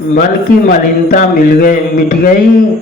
मन की मलिनता मिट गई।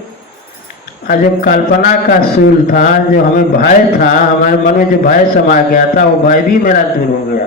और जो कल्पना का शूल था, जो हमें भय था, हमारे मन में जो भय समा गया था, वो भय भी मेरा दूर हो गया।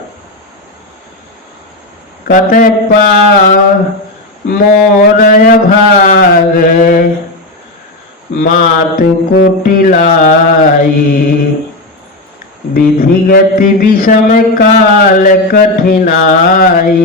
कहते पा मोर भागे मात कुटिलाई, विधि गति विषम काल कठिनाई।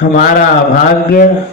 हमारा अभाग्य,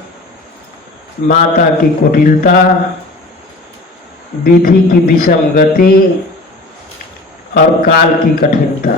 माता की कुटिलता, विधि की विषम गति और काल की कठिनता,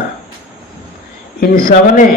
इन सब ने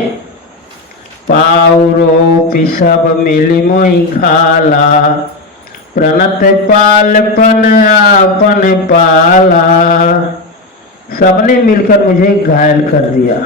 पाउरो पिसब मिली मोहि खाला, प्रणत पालपन आपन पाला। सबने मिलकर मुझे घायल कर दिया,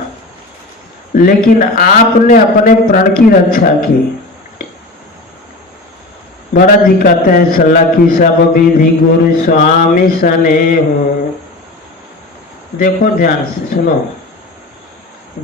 लेकिन आपने अपने प्रण की रक्षा की। महाराज जी कहते हैं सल्ला की सब विधि गुरु स्वामी सने हो। देखो ध्यान से सुनो,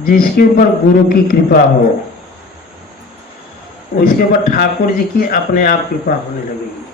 जिसके ऊपर गुरु की कृपा हो उसके ऊपर ठाकुर जी की अपने आप कृपा होने लगेगी।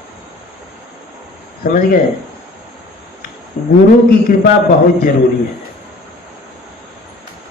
समझ गए? गुरु की कृपा बहुत जरूरी है।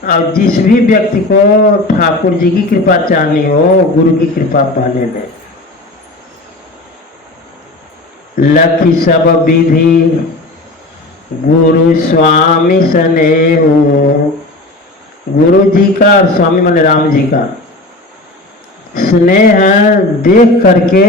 और जिस भी व्यक्ति को ठाकुर जी की कृपा चाहनी हो, गुरु की कृपा पहले ले। लखी सब विधि गुरु स्वामी सने हो। गुरु जी का और स्वामी माने राम जी का स्नेह देख करके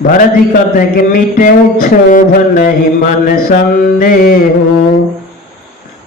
भरत जी कहते हैं कि मिटे क्षोभ नहीं मन संदेह हो।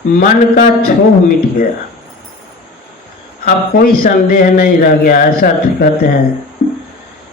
मन का क्षोभ मिट गया, अब कोई संदेह नहीं रह गया। ऐसा कहते हैं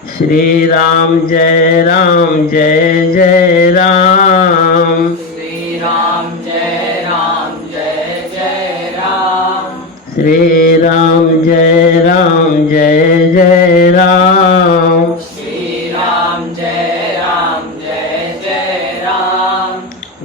श्री राम जय राम जय जय राम, श्री राम जय राम जय जय राम, श्री राम जय राम जय जय राम, श्री राम जय राम जय जय राम।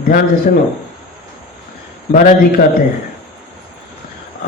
ध्यान से सुनो, महाराज जी कहते हैं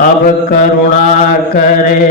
अब करुणा करे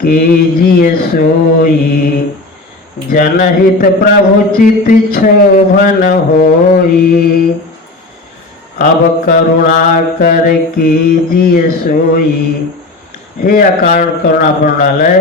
कीजिए सोई, जनहित प्रभु चित क्षोभन होई। अब करुणा कर कीजिए सोई। हे अकारण करुणा प्रणालय,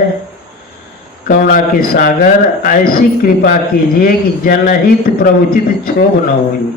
करुणा के सागर, ऐसी कृपा कीजिए कि जनहित प्रभुचित क्षोभ न होई,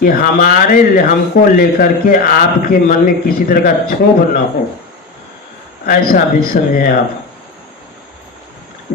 कि हमको लेकर के आपके मन में किसी तरह का क्षोभ न हो। ऐसा भी समझें आप।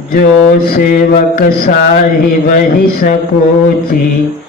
जो सेवक साहिब ही सकोची,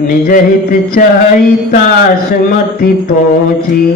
निज हित चाहता सुमति पहुंची।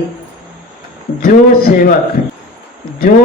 जो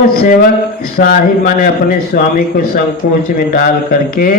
सेवक साहिब माने अपने स्वामी को संकोच में डाल करके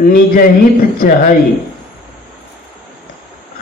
निज हित चाही,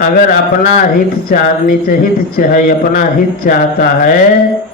अगर अपना हित चाहे अपना हित चाहता है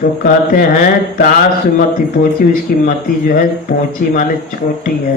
तो कहते हैं तास मति पोची, उसकी मति जो है पोची माने छोटी है,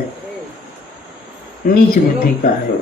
नीच बुद्धि का है वो।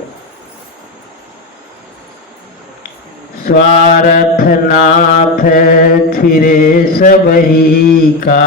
स्वार्थ नाथ फिरे सबही का,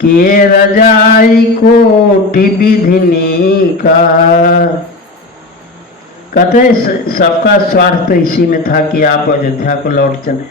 किए रजाई कोटि विधिनी का। कहते हैं सबका स्वार्थ तो इसी में था कि आप अयोध्या को लौट चले,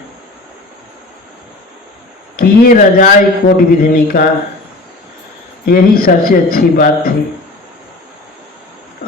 किए रजाई कोटि विधिनी का, यही सबसे अच्छी बात थी।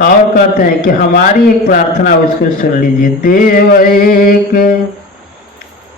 और कहते हैं कि हमारी एक प्रार्थना उसको सुन लीजिए। देव एक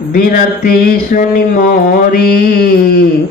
विनती सुनि मोरी,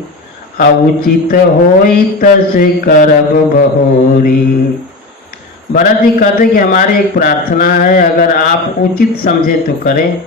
उचित होई तस करब बहोरी। भरत जी कहते कि हमारी एक प्रार्थना है, अगर आप उचित समझे तो करें।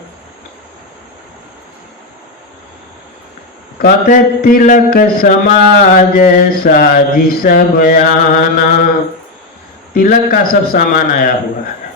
कहते तिलक समाज साजी सब आना, तिलक का सब सामान आया हुआ है।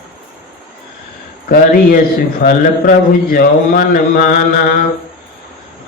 करिए सुफल प्रभु जो मन माना,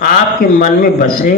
आपके मन में बसे,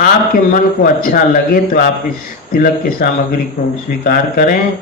आपके मन को अच्छा लगे तो आप इस तिलक की सामग्री को स्वीकार करें।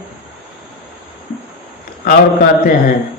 और कहते हैं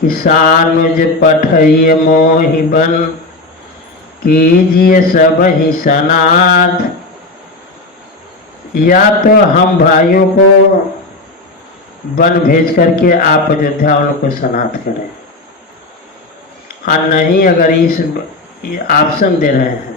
कि सानुज पठइए मोहि बन, कीजिए सब ही सनाथ। या तो हम भाइयों को वन भेज करके आप अयोध्या वालों को सनाथ करें, और नहीं अगर इस ऑप्शन दे रहे हैं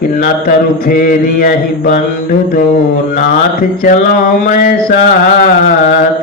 कि न तरु फेरी यही बंधु दो, नाथ चलो मैं साथ।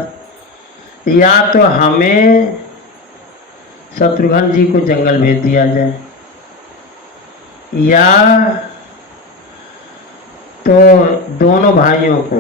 या तो हमें शत्रुघ्न जी को जंगल भेज दिया जाए, या तो दोनों भाइयों को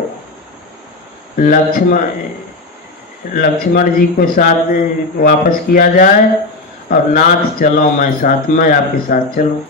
लक्ष्मण लक्ष्मण जी को साथ वापस किया जाए और नाथ चलो मैं साथ, मैं आपके साथ चलूं।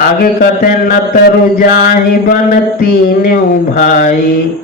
आगे कहते हैं न तरु जाहि बन तीनों भाई,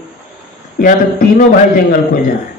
या तो तीनों भाई जंगल को जाएं,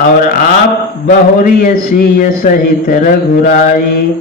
और आप बहुरी सिय सहित रघुराई,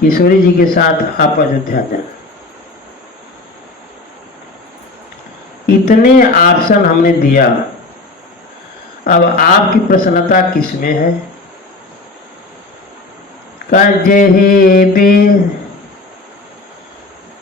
किशोरी जी के साथ आप अयोध्या जाएं। इतने ऑप्शन हमने दिया, अब आपकी प्रसन्नता किसमें है?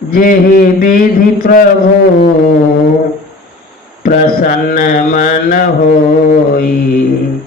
जेहि विधि प्रभु प्रसन्न मन होई,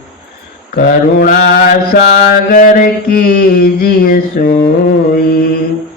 करुणा सागर कीजिए सोई।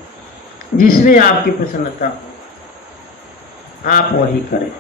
जिसमें आपकी प्रसन्नता हो आप वही करें।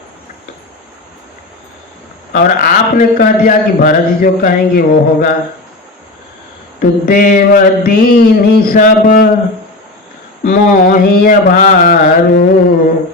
और आपने कह दिया कि भरत जी जो कहेंगे वो होगा, तो देव दीन ही सब मोहिय भारू,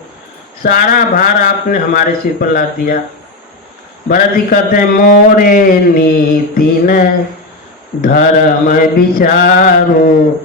सारा भार आपने हमारे सिर पर लाद दिया। भरत जी कहते हैं मोरे नीति न धर्म विचारो,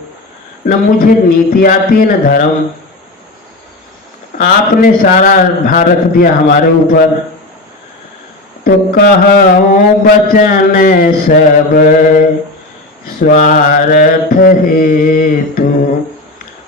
न मुझे नीति आती है न धर्म, आपने सारा भार रख दिया हमारे ऊपर। तो कहो बचन सब स्वार्थ हेतु,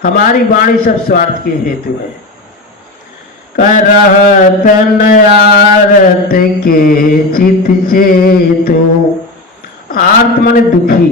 हमारी वाणी सब स्वार्थ के हेतु है। कह रहत नयारत के चित चेतु, आर्त माने दुखी,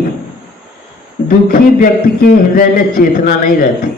दुखी व्यक्ति के हृदय में चेतना नहीं रहती।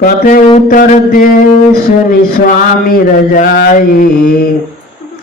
कहते उत्तर दे सुनी स्वामी रजाई,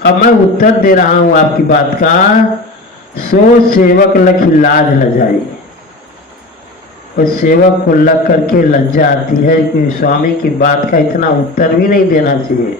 अब मैं उत्तर दे रहा हूं आपकी बात का, सो सेवक लखी लाज लजाई। उस सेवक को लग करके लज्जा आती है कि स्वामी की बात का इतना उत्तर भी नहीं देना चाहिए।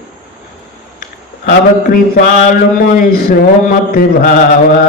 अब कृपाल मोहि सो मत भावा,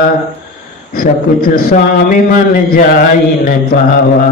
सकुच स्वामी मन जाई न पावा।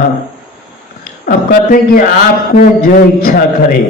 अब कहते कि आपको जो इच्छा करे,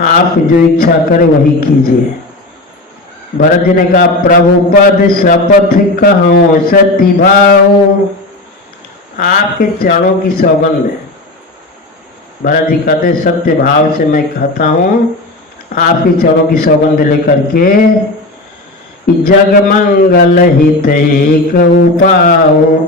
आप जो इच्छा करे वही कीजिए। भरत जी ने कहा प्रभु पद शपथ कहो सती भाव, आपके चरणों की सौगंध है। भरत जी कहते सत्य भाव से मैं कहता हूँ, आपके चरणों की सौगंध लेकर के, जग मंगल हित एक उपाय,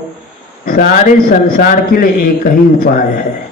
सारे संसार के लिए एक ही उपाय है,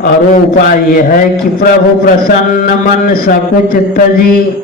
और वो उपाय ये है कि प्रभु प्रसन्न मन सकुच तजी,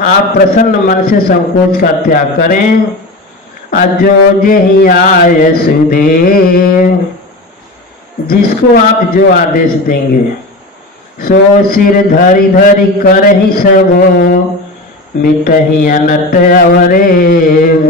आप प्रसन्न मन से संकोच का त्याग करें। अजो जेहि आय सुदेव, जिसको आप जो आदेश देंगे, सो सिर धरी धरी करहि सबो, मिटहि अनट अवरेव,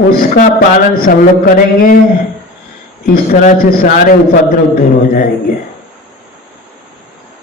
उसका पालन सब लोग करेंगे। इस तरह से सारे उपद्रव दूर हो जाएंगे।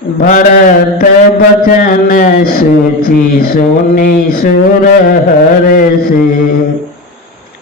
भरत बचन सूची सुनी सुर हर से,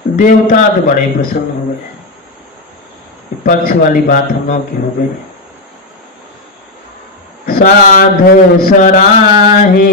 देवता तो बड़े प्रसन्न हो गए। पक्ष वाली बात हम लोग की हो गई। साधु सराही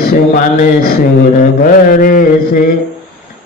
सुमन सुर भरे से,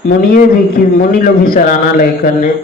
मुनि लोग भी सराहना लगे करने,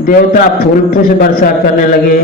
देवता फूल पुष्प वर्षा करने लगे।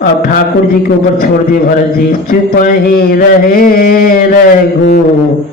और ठाकुर जी के ऊपर छोड़ दिए भरत जी, चुप ही रहे रघु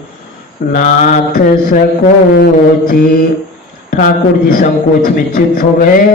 नाथ सकोची, ठाकुर जी संकोच में चुप हो गए।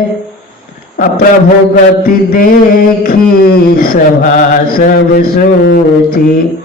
अप्रभु गति देखी सभा सब सोची,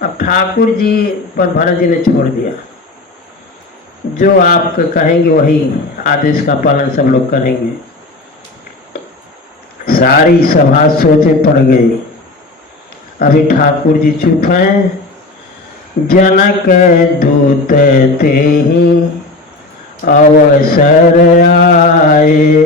अब ठाकुर जी पर भरत जी ने छोड़ दिया, जो आप कहेंगे वही आदेश का पालन सब लोग करेंगे। सारी सभा सोचे पड़ गई। अभी ठाकुर जी चुप हैं। जनक दूत ते ही अवसर आए,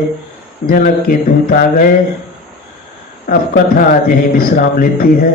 जनक के दूत आ गए। अब कथा आज यही विश्राम लेती है।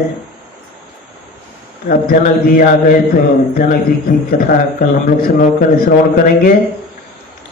अब जनक जी आ गए तो जनक जी की कथा कल हम लोग श्रवण करेंगे।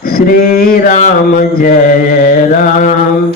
श्री राम जय राम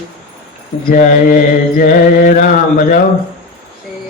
जय जय राम बजाओ।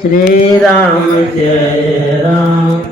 श्री राम जय राम,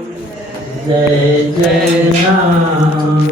जय जय राम,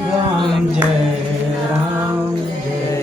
राम जय राम जय।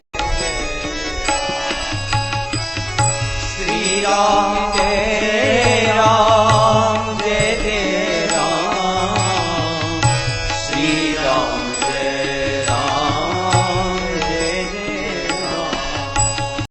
श्री राम